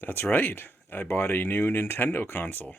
That's right. I bought a new Nintendo console.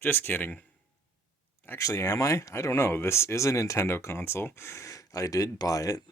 Just kidding. Actually, am I? I don't know. This is a Nintendo console. I did buy it,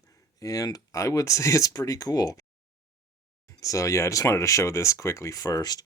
and I would say it's pretty cool. So yeah, I just wanted to show this quickly first.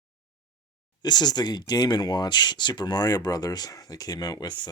This is the Game and Watch Super Mario Brothers they came out with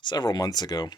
several months ago.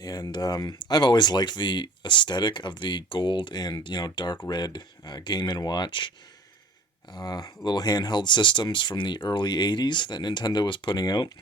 And I've always liked the aesthetic of the gold and, dark red Game and Watch little handheld systems from the early 80s that Nintendo was putting out.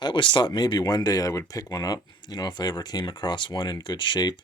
I always thought maybe one day I would pick one up, if I ever came across one in good shape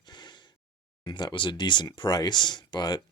that was a decent price, but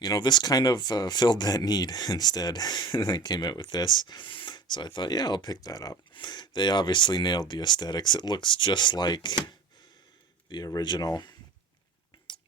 this kind of filled that need instead. They came out with this, so I thought, yeah, I'll pick that up. They obviously nailed the aesthetics. It looks just like the original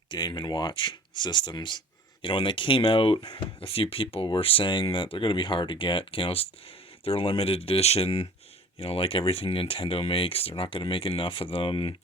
Game and Watch systems. When they came out, a few people were saying that they're going to be hard to get. They're limited edition, like everything Nintendo makes. They're not going to make enough of them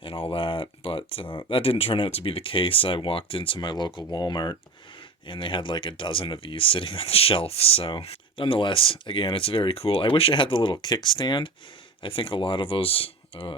and all that. But that didn't turn out to be the case. I walked into my local Walmart, and they had like a dozen of these sitting on the shelf. So, nonetheless, again, it's very cool. I wish it had the little kickstand. I think a lot of those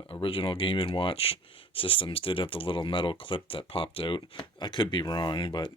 original Game & Watch systems did have the little metal clip that popped out. I could be wrong, but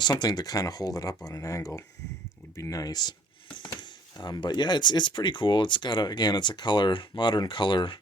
something to kind of hold it up on an angle would be nice. But yeah, it's pretty cool. It's got it's a modern color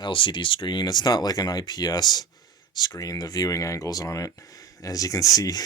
LCD screen. It's not like an IPS screen. The viewing angles on it, as you can see,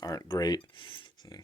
aren't great.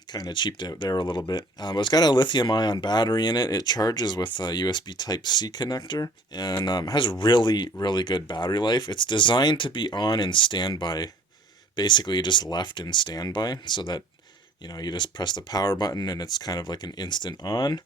Kind of cheaped out there a little bit. But it's got a lithium-ion battery in it. It charges with a USB Type-C connector, and has really, really good battery life. It's designed to be on in standby, basically just left in standby, so that you just press the power button and it's kind of like an instant on,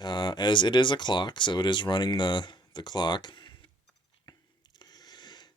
as it is a clock, so it is running the clock.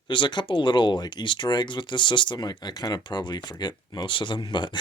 There's a couple little like Easter eggs with this system. I kind of probably forget most of them, but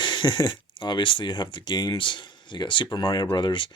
obviously you have the games. So you got Super Mario Brothers,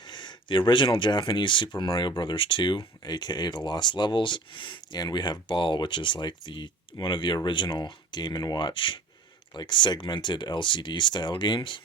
the original Japanese Super Mario Brothers 2, aka the Lost Levels, and we have Ball, which is like one of the original Game & Watch like segmented LCD style games.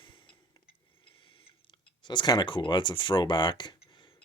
So that's kind of cool. That's a throwback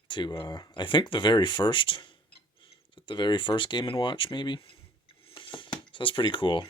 to I think the very first Game & Watch maybe. So that's pretty cool.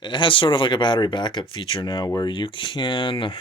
It has sort of like a battery backup feature now where you can,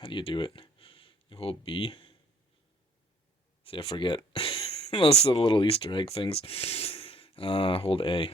how do you do it? You hold B. See, I forget most of the little Easter egg things. Hold A.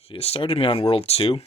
So you started me on World 2.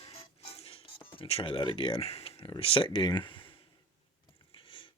Let me try that again. Reset game.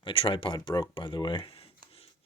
My tripod broke, by the way.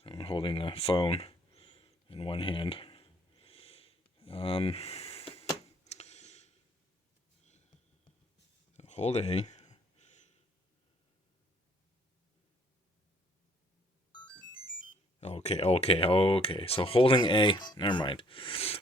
I'm holding the phone in one hand. Hold A. Okay. So holding A, never mind.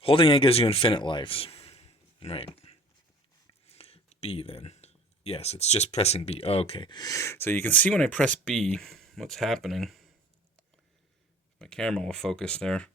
Holding A gives you infinite lives. Right. B then. Yes, it's just pressing B. Okay. So you can see when I press B, what's happening. My camera will focus there.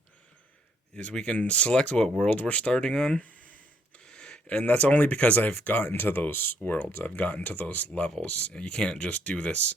Is we can select what world we're starting on. And that's only because I've gotten to those worlds. I've gotten to those levels. You can't just do this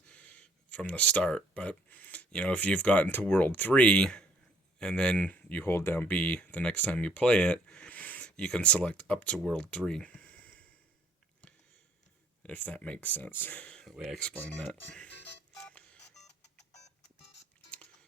from the start. But, if you've gotten to World 3, and then you hold down B the next time you play it, you can select up to World 3. If that makes sense, the way I explain that.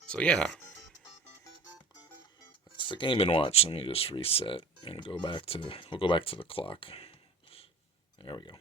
So yeah. That's the Game & Watch. Let me just reset and we'll go back to the clock. There we go.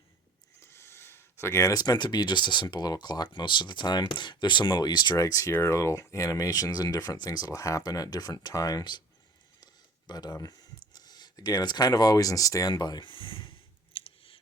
So again, it's meant to be just a simple little clock most of the time. There's some little Easter eggs here, little animations and different things that'll happen at different times. But again, it's kind of always in standby.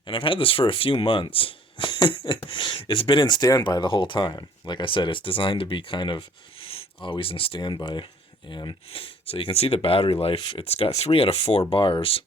And I've had this for a few months. It's been in standby the whole time. Like I said, it's designed to be kind of always in standby. And so you can see the battery life. It's got 3 out of 4 bars.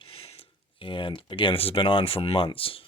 And again, this has been on for months.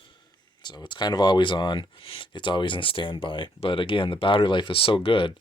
So it's kind of always on. It's always in standby. But again, the battery life is so good.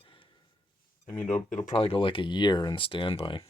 I mean, it'll probably go like a year in standby.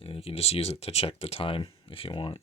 And you can just use it to check the time if you want.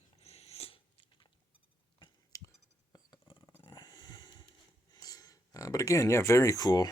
But again, yeah, very cool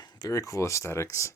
aesthetics.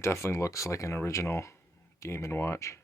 Definitely looks like an original Game and Watch.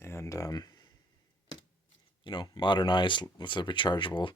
And, modernized with a rechargeable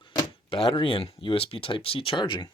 battery and USB Type-C charging.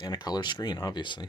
And a color screen, obviously.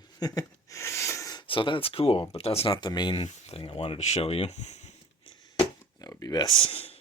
So that's cool, but that's not the main thing I wanted to show you. That would be this.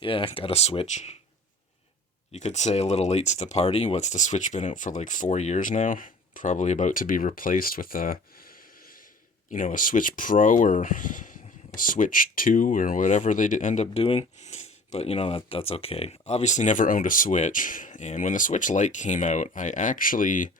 Yeah, got a Switch. You could say a little late to the party. What's the Switch been out for like 4 years now? Probably about to be replaced with a Switch Pro or a Switch 2 or whatever they end up doing. But, that's okay. Obviously never owned a Switch. And when the Switch Lite came out, I actually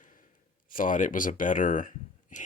thought it was a better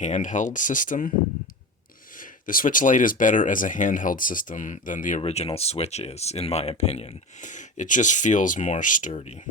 handheld system. The Switch Lite is better as a handheld system than the original Switch is, in my opinion. It just feels more sturdy.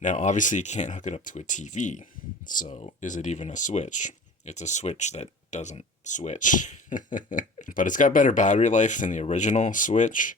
Now, obviously, you can't hook it up to a TV. So, is it even a Switch? It's a Switch that doesn't switch. But it's got better battery life than the original Switch.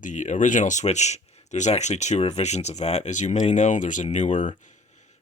The original Switch, there's actually 2 revisions of that. As you may know, there's a newer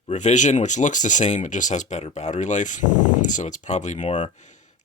revision, which looks the same, it just has better battery life. So it's probably more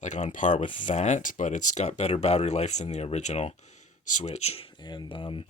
like on par with that, but it's got better battery life than the original Switch. And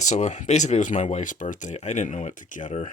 so basically it was my wife's birthday. I didn't know what to get her.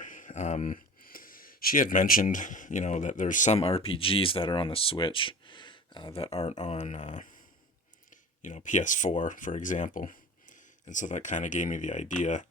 She had mentioned, that there's some RPGs that are on the Switch that aren't on, PS4, for example. And so that kind of gave me the idea.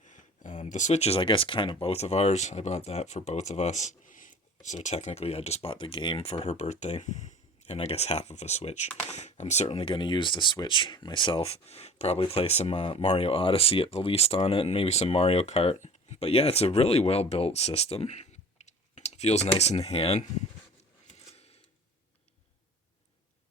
The Switch is, I guess, kind of both of ours. I bought that for both of us. So technically, I just bought the game for her birthday. And I guess half of a Switch. I'm certainly going to use the Switch myself. Probably play some Mario Odyssey at the least on it, and maybe some Mario Kart. But yeah, it's a really well-built system. Feels nice in the hand.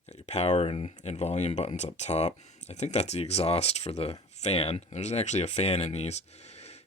Got your power and volume buttons up top. I think that's the exhaust for the fan. There's actually a fan in these.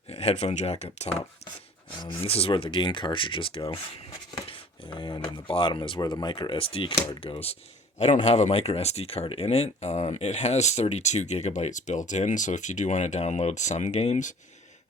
Headphone jack up top. This is where the game cartridges go. And in the bottom is where the micro SD card goes. I don't have a micro SD card in it. It has 32 gigabytes built in, so if you do want to download some games,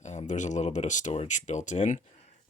there's a little bit of storage built in.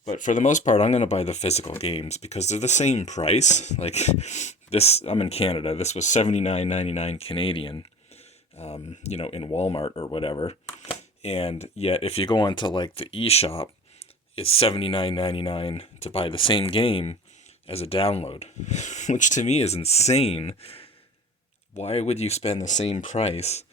But for the most part, I'm going to buy the physical games because they're the same price. Like this, I'm in Canada. This was $79.99 Canadian, in Walmart or whatever. And yet, if you go onto like the eShop, it's $79.99 to buy the same game as a download, which to me is insane. Why would you spend the same price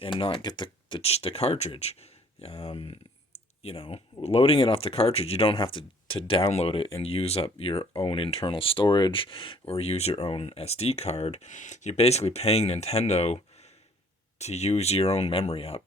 and not get the cartridge? Loading it off the cartridge, you don't have to download it and use up your own internal storage or use your own SD card. You're basically paying Nintendo to use your own memory up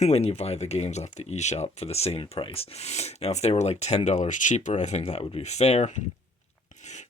when you buy the games off the eShop for the same price. Now, if they were like $10 cheaper, I think that would be fair.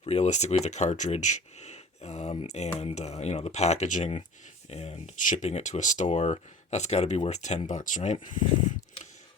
Realistically, the cartridge and the packaging and shipping it to a store, that's got to be worth $10, right?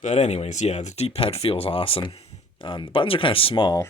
But anyways, yeah, the D-pad feels awesome. The buttons are kind of small,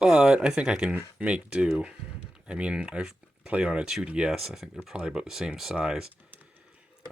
but I think I can make do. I mean, I've played on a 2DS. I think they're probably about the same size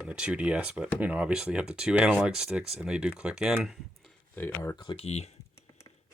on the 2DS, but obviously you have the 2 analog sticks and they do click in. They are clicky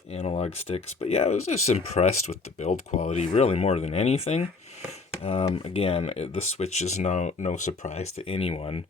analog sticks, but yeah, I was just impressed with the build quality, really more than anything. Again, the Switch is no surprise to anyone.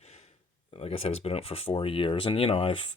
Like I said, it's been out for 4 years, and I've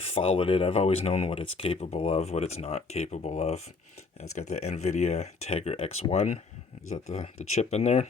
followed it. I've always known what it's capable of, what it's not capable of. And it's got the NVIDIA Tegra X1. Is that the chip in there?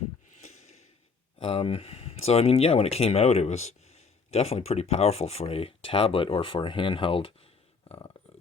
So I mean, yeah, when it came out, it was definitely pretty powerful for a tablet or for a handheld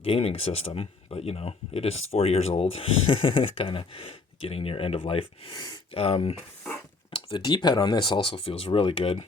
gaming system. But it is 4 years old, kind of getting near end of life. The D-pad on this also feels really good.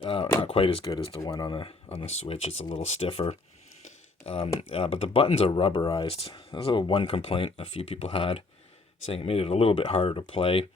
Not quite as good as the one on the Switch. It's a little stiffer. But the buttons are rubberized. That's one complaint a few people had, saying it made it a little bit harder to play.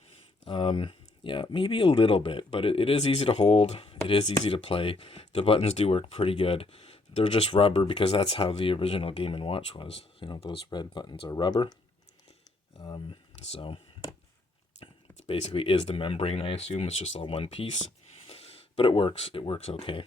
Yeah, maybe a little bit, but it is easy to hold. It is easy to play. The buttons do work pretty good. They're just rubber because that's how the original Game and Watch was. Those red buttons are rubber. So it basically is the membrane, I assume. It's just all one piece. But it works. It works okay.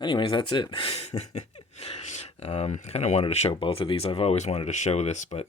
Anyways, that's it. Kind of wanted to show both of these. I've always wanted to show this, but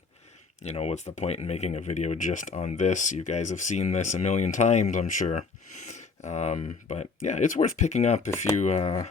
you know, what's the point in making a video just on this? You guys have seen this a million times, I'm sure. But yeah, it's worth picking up if you're a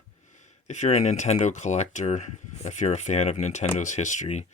Nintendo collector, if you're a fan of Nintendo's history.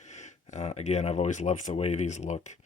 Again, I've always loved the way these look.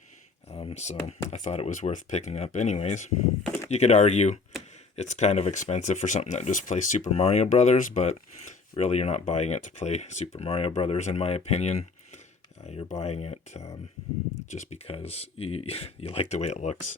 So I thought it was worth picking up anyways. You could argue it's kind of expensive for something that just plays Super Mario Brothers, but really you're not buying it to play Super Mario Brothers, in my opinion. You're buying it just because you like the way it looks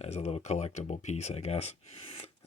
as a little collectible piece, I guess.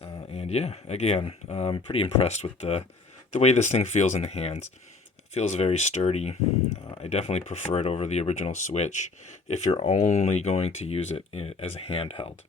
And yeah, again, I'm pretty impressed with the way this thing feels in the hands. It feels very sturdy. I definitely prefer it over the original Switch if you're only going to use it as a handheld.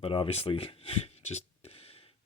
But obviously, just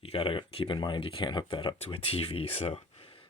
you gotta keep in mind you can't hook that up to a TV, so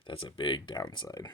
that's a big downside.